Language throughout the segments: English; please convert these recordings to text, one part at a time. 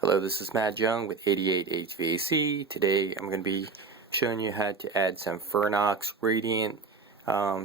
Hello, this is Matt Young with 88 HVAC. Today I'm going to be showing you how to add some Furnox radiant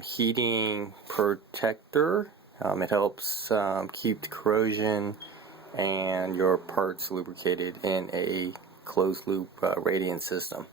heating protector. It helps keep the corrosion and your parts lubricated in a closed loop radiant system.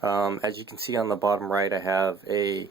As you can see on the bottom right, I have a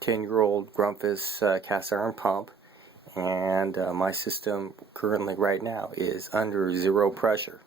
10-year-old Grumpus cast iron pump, and my system currently right now is under zero pressure.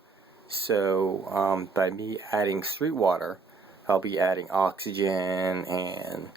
So by me adding street water, I'll be adding oxygen and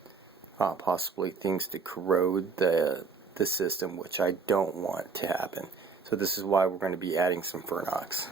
possibly things to corrode the system, which I don't want to happen. So this is why we're going to be adding some Furnox.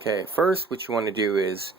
Okay, first what you want to do is,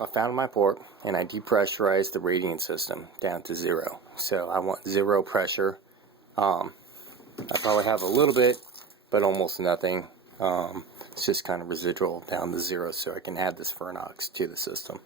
I found my port and I depressurized the radiant system down to zero. So I want zero pressure. I probably have a little bit, but almost nothing. It's just kind of residual down to zero, so I can add this Furnox to the system.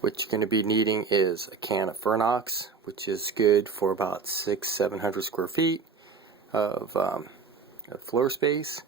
What you're going to be needing is a can of Furnox, which is good for about 600-700 square feet of floor space,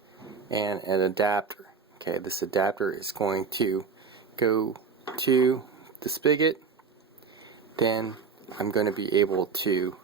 and an adapter. Okay, this adapter is going to go to the spigot. Then I'm going to be able to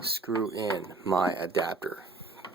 screw in my adapter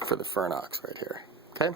for the Furnox right here. Okay.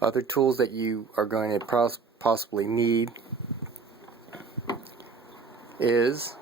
Other tools that you are going to possibly need is,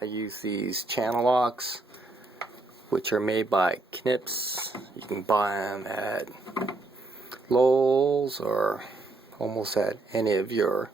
I use these channel locks, which are made by Knips. You can buy them at Lowe's or almost at any of your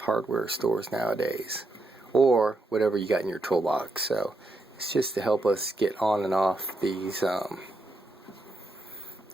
hardware stores nowadays, or whatever you got in your toolbox. So it's just to help us get on and off these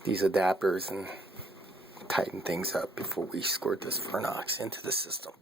adapters and tighten things up before we squirt this Furnox into the system.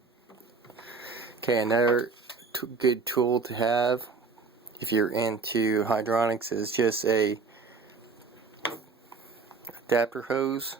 Okay, another good tool to have if you're into hydronics is just a adapter hose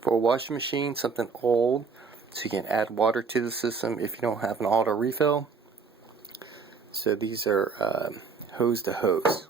for a washing machine, something old, so you can add water to the system if you don't have an auto refill. So these are hose to hose.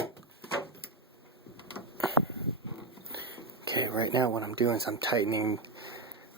Okay, right now what I'm doing is I'm tightening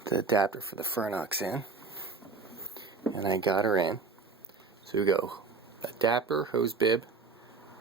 the adapter for the Furnox in, and I got her in. So we go adapter, hose bib,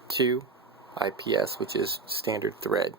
to IPS, which is standard thread.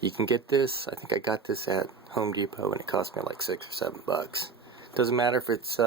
You can get this, I think I got this at Home Depot, and it cost me like $6 or $7. Doesn't matter if it's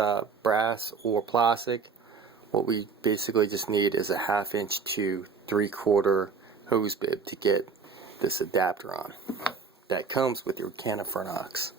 brass or plastic. What we basically just need is a 1/2 inch to 3/4 hose bib to get this adapter on. That comes with your can of Furnox.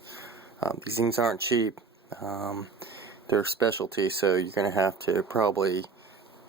These things aren't cheap. They're specialty, so you're going to have to probably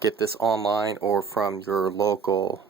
get this online or from your local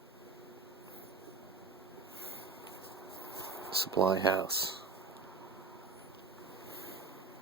supply house.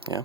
Yeah.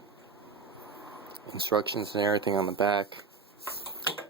Instructions and everything on the back.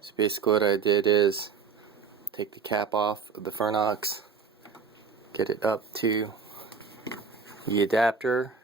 So basically what I did is take the cap off of the Furnox, get it up to the adapter,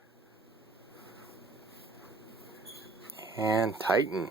and tighten.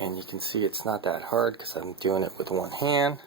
And you can see it's not that hard because I'm doing it with one hand.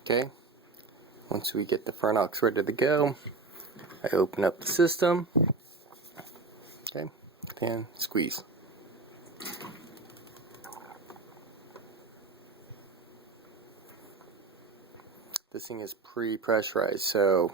Okay. Once we get the Furnox ready to go, I open up the system. Okay. And squeeze. This thing is pre-pressurized, so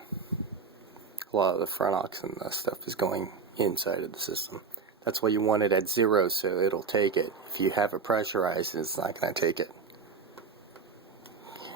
a lot of the Furnox and the stuff is going inside of the system. That's why you want it at zero, so it'll take it. If you have it pressurized, it's not going to take it.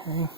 Okay.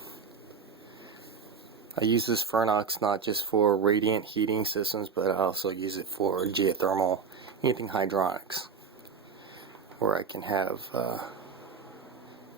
I use this Furnox not just for radiant heating systems, but I also use it for geothermal, anything hydronics, where I can have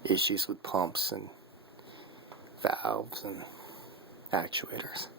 issues with pumps and valves and actuators.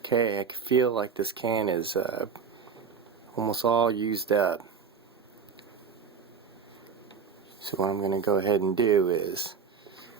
Okay, I can feel like this can is almost all used up. So what I'm going to go ahead and do is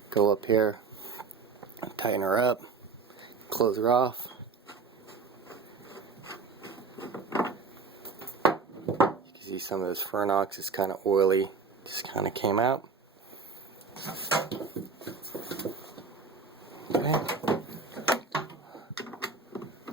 go up here and tighten her up, close her off. You can see some of this Furnox is kind of oily, just kind of came out. Okay.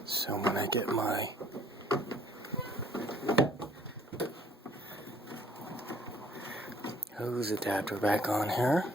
So when I get my hose adapter back on here,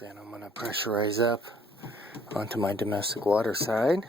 then I'm going to pressurize up onto my domestic water side.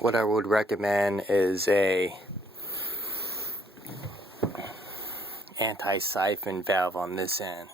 What I would recommend is a anti-siphon valve on this end,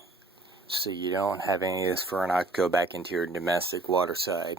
so you don't have any of this Furnox go back into your domestic water side,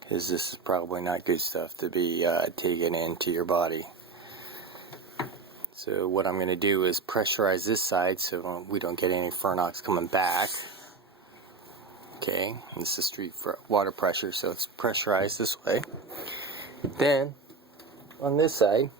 because this is probably not good stuff to be taken into your body. So what I'm going to do is pressurize this side so we don't get any Furnox coming back. Okay, this is street water pressure, so it's pressurized this way. Then, on this side,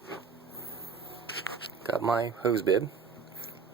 got my hose bib,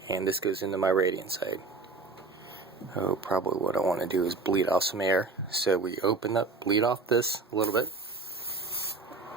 and this goes into my radiant side. Oh, probably what I want to do is bleed off some air. So we open up, bleed off this a little bit,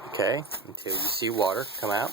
okay, until you see water come out,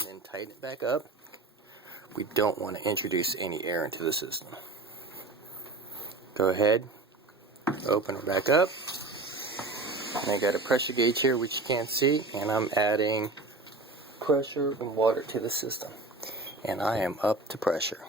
and then tighten it back up. We don't want to introduce any air into the system. Go ahead, open it back up. And I got a pressure gauge here which you can't see, and I'm adding pressure and water to the system, and I am up to pressure.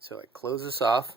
So I close this off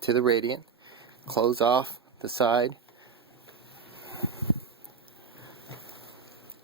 to the radiant, close off the side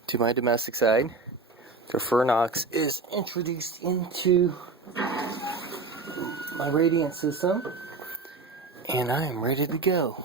to my domestic side. The Furnox is introduced into my radiant system, and I am ready to go.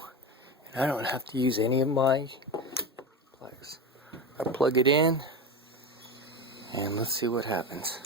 And I don't have to use any of my pliers. I plug it in, and let's see what happens.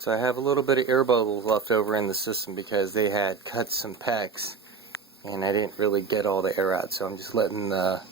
So I have a little bit of air bubbles left over in the system because they had cut some pecks, and I didn't really get all the air out. So I'm just letting the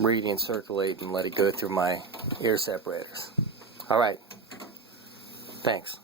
radiant circulate and let it go through my air separators. Alright, thanks.